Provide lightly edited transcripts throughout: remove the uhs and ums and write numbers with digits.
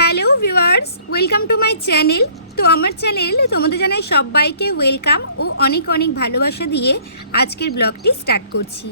Hello viewers, welcome to my channel. তো আমার channel তোমাদের জানাই সবাইকে ওয়েলকাম ও অনেক অনেক ভালোবাসা দিয়ে আজকের ব্লগটি স্টার্ট করছি।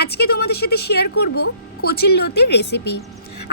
আজকে তোমাদের সাথে শেয়ার করব কচুরলতির রেসিপি।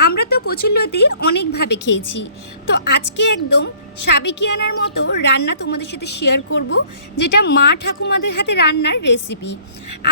আমরা তো কচুরলতি অনেকভাবে খেয়েছি, তো আজকে একদম সাবেকিয়ানার মতো রান্না তোমাদের সাথে শেয়ার করব, যেটা মা ঠাকুমাদের হাতে রান্নার রেসিপি।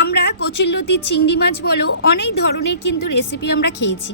আমরা কচুরলতি চিংড়ি মাছ বলো অনেক ধরনের কিন্তু রেসিপি আমরা খেয়েছি।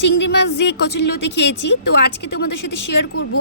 চিংড়ি মাছ দিয়ে কচুরলতি খেয়েছি, তো আজকে তোমাদের সাথে শেয়ার করব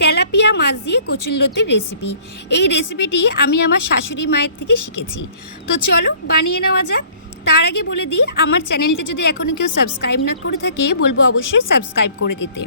তেলাপিয়া মাছ দিয়ে কচুরলতির রেসিপি। এই রেসিপিটি আমি আমার শাশুড়ি মায়ের থেকে শিখেছি। তো চলো বানিয়ে নেওয়া যাক। তার আগে বলে দিই, আমার চ্যানেলটা যদি এখনও কেউ সাবস্ক্রাইব না করে থাকে বলবো অবশ্যই সাবস্ক্রাইব করে দিতে।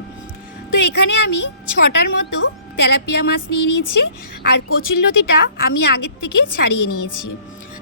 তো এখানে আমি 6টার মতো তেলাপিয়া মাছ নিয়ে নিয়েছি, আর কচুরলতিটা আমি আগের থেকে ছাড়িয়ে নিয়েছি।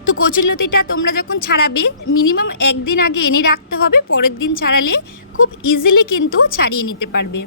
তো কচুরলতিটা তোমরা যখন ছাড়াবে মিনিমাম একদিন আগে এনে রাখতে হবে, পরের দিন ছাড়ালে খুব ইজিলি কিন্তু ছাড়িয়ে নিতে পারবে।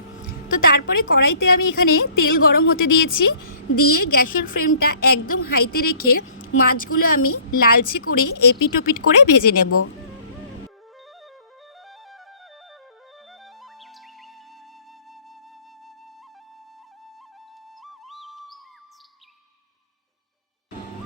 তো তারপরে কড়াইতে আমি এখানে তেল গরম হতে দিয়েছি, দিয়ে গ্যাসের ফ্লেমটা একদম হাইতে রেখে মাছগুলো আমি লালচে করে এপিট ওপিট করে ভেজে নেব।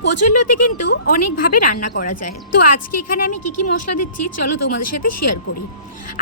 কচুরলতি কিন্তু অনেকভাবে রান্না করা যায়, তো আজকে এখানে আমি কি কি মশলা দিচ্ছি চলো তোমাদের সাথে শেয়ার করি।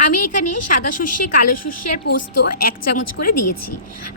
আমি এখানে সাদা সর্ষে, কালো সর্ষে আর পোস্ত 1 চামচ করে দিয়েছি,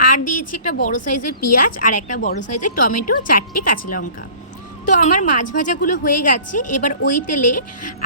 আর দিয়েছি একটা বড় সাইজের পেঁয়াজ আর একটা বড় সাইজের টমেটো, 4টে কাঁচা লঙ্কা। তো আমার মাছ ভাজাগুলো হয়ে গেছে। এবার ওই তেলে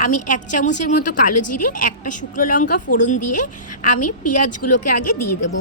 আমি 1 চামচের মতো কালো জিরে, একটা শুকনো লঙ্কা ফোড়ন দিয়ে আমি পেঁয়াজগুলোকে আগে দিয়ে দেবো।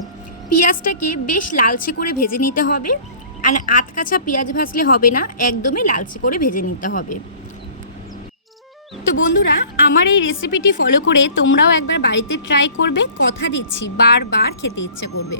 পেঁয়াজটাকে বেশ লালচে করে ভেজে নিতে হবে, আর আধ কাঁচা পেঁয়াজ ভাজলে হবে না, একদমই লালচে করে ভেজে নিতে হবে। তো বন্ধুরা, আমার এই রেসিপিটি ফলো করে তোমরাও একবার বাড়িতে ট্রাই করবে, কথা দিচ্ছি বারবার খেতে ইচ্ছে করবে।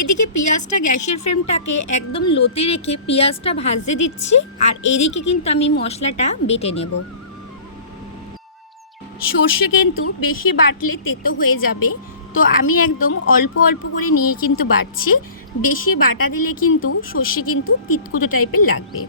এদিকে পেঁয়াজটা গ্যাসের ফ্লেমটাকে একদম লোতে রেখে পেঁয়াজটা ভাজতে দিচ্ছি, আর এদিকে কিন্তু আমি মশলাটা বেটে নেব। সর্ষে কিন্তু বেশি বাটলে তেতো হয়ে যাবে, তো আমি একদম অল্প অল্প করে নিয়ে কিন্তু বাটছি। বেশি বাটা দিলে কিন্তু সর্ষে কিন্তু তিতকুটো টাইপের লাগবে।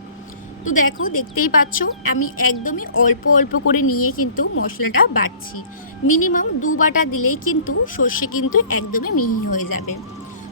তো দেখো, দেখতেই পাচ্ছ আমি একদমই অল্প অল্প করে নিয়ে কিন্তু মশলাটা বাটছি। মিনিমাম 2 বাটা দিলেই কিন্তু সর্ষে কিন্তু একদমই মিহি হয়ে যাবে।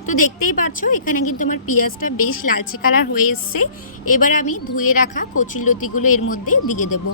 তো দেখতেই পাচ্ছ এখানে কিন্তু আমার পেঁয়াজটা বেশ লালচে কালার হয়ে এসছে। এবার আমি ধুয়ে রাখা কচুরলতিগুলো এর মধ্যে দিয়ে দেব।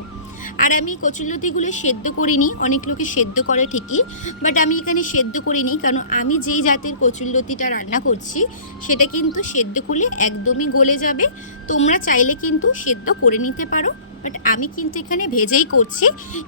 আর আমি কচুরলতিগুলো সেদ্ধ করিনি, অনেক লোকে সেদ্ধ করে ঠিকই, বাট আমি এখানে সেদ্ধ করিনি, কারণ আমি যেই জাতের কচুরলতিটা রান্না করছি সেটা কিন্তু সেদ্ধ করলে একদমই গলে যাবে। তোমরা চাইলে কিন্তু সেদ্ধ করে নিতে পারো, বাট আমি কিন্তু এখানে ভেজেই করছি,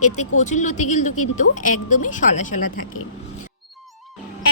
এতে কচুরলতিগুলো কিন্তু একদমই শলা শলা থাকে।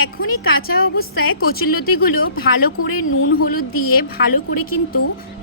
এখনই কাঁচা অবস্থায় কচুরলতিগুলো ভালো করে নুন হলুদ দিয়ে ভালো করে কিন্তু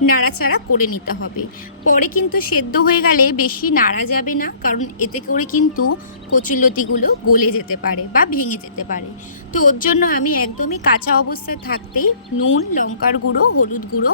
নাড়াচাড়া করে নিতে হবে। পরে কিন্তু সেদ্ধ হয়ে গেলে বেশি নাড়া যাবে না, কারণ এতে করে কিন্তু কচুরলতিগুলো গলে যেতে পারে বা ভেঙে যেতে পারে। তো ওর জন্য আমি একদমই কাঁচা অবস্থায় থাকতেই নুন, লঙ্কার গুঁড়ো, হলুদ গুঁড়ো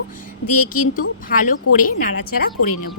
দিয়ে কিন্তু ভালো করে নাড়াচাড়া করে নেব।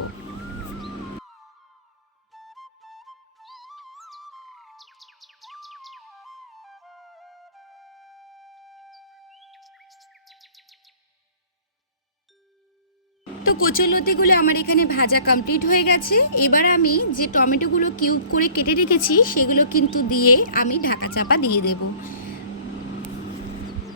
তো কচুরলতিগুলো আমার এখানে ভাজা কমপ্লিট হয়ে গেছে। এবার আমি যে টমেটোগুলো কিউব করে কেটে রেখেছি সেগুলো কিন্তু দিয়ে আমি ঢাকা চাপা দিয়ে দেব।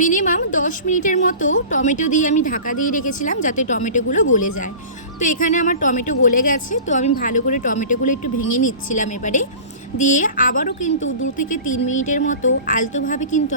মিনিমাম 10 মিনিটের মতো টমেটো দিয়ে আমি ঢাকা দিয়ে রেখেছিলাম, যাতে টমেটোগুলো গলে যায়। তো এখানে আমার টমেটো গলে গেছে, তো আমি ভালো করে টমেটোগুলো একটু ভেঙে নিচ্ছিলাম এবারে, দিয়ে আবারও কিন্তু 2 থেকে 3 মিনিটের মতো আলতোভাবে কিন্তু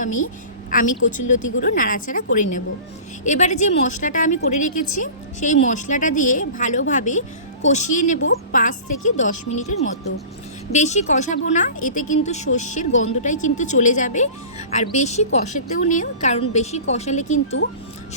আমি কচুরলতিগুলো নাড়াচাড়া করে নেব। এবারে যে মশলাটা আমি করে রেখেছি সেই মশলাটা দিয়ে ভালোভাবে কষিয়ে নেব 5 থেকে 10 মিনিটের মতো। বেশি কষাবো না, এতে কিন্তু সর্ষের গন্ধটাই কিন্তু চলে যাবে। আর বেশি কষাতেও নেই, কারণ বেশি কষালে কিন্তু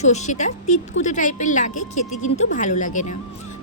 সর্ষেটা তিতকুটে টাইপের লাগে, খেতে কিন্তু ভালো লাগে না।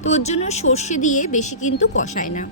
তো ওর জন্য সর্ষে দিয়ে বেশি কিন্তু কষায় না।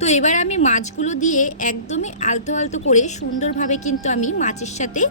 তো এবার আমি মাছগুলো দিয়ে একদমই আলতো আলতো করে সুন্দরভাবে কিন্তু আমি মাছের সাথে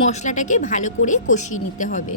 মশলাটাকে ভালো করে কষিয়ে নিতে হবে।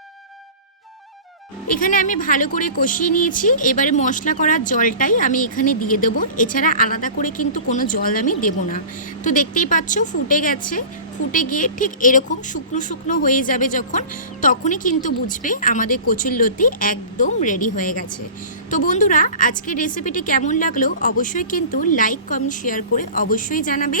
এখানে আমি ভালো করে কষিয়ে নিয়েছি। এবারে মশলা করার জলটাই আমি এখানে দিয়ে দেবো, এছাড়া আলাদা করে কিন্তু কোনো জল আমি দেবো না। তো দেখতেই পাচ্ছ ফুটে গেছে, ফুটে গিয়ে ঠিক এরকম শুকনো শুকনো হয়ে যাবে যখন, তখনই কিন্তু বুঝবে আমাদের কচুরলতি একদম রেডি হয়ে গেছে। তো বন্ধুরা, আজকের রেসিপিটি কেমন লাগলো অবশ্যই কিন্তু লাইক কমেন্ট শেয়ার করে অবশ্যই জানাবে।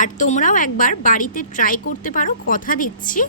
আর তোমরাও একবার বাড়িতে ট্রাই করতে পারো, কথা দিচ্ছি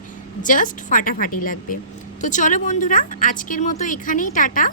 জাস্ট ফাটাফাটি লাগবে। তো চলো বন্ধুরা, আজকের মতো এখানেই টাটা।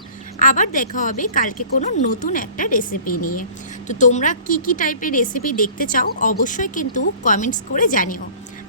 আবার দেখা হবে কালকে কোনো নতুন একটা রেসিপি নিয়ে। তো তোমরা কি টাইপের রেসিপি দেখতে চাও অবশ্যই কিন্তু কমেন্টস করে জানিও।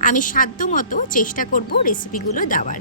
আমি সাধ্য মতো চেষ্টা করব রেসিপিগুলো দেওয়ার।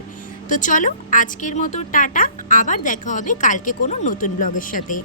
তো চলো আজকের মতো টাটা, আবার দেখা হবে কালকে কোনো নতুন ব্লগের সাথে।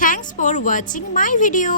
Thanks for watching my video.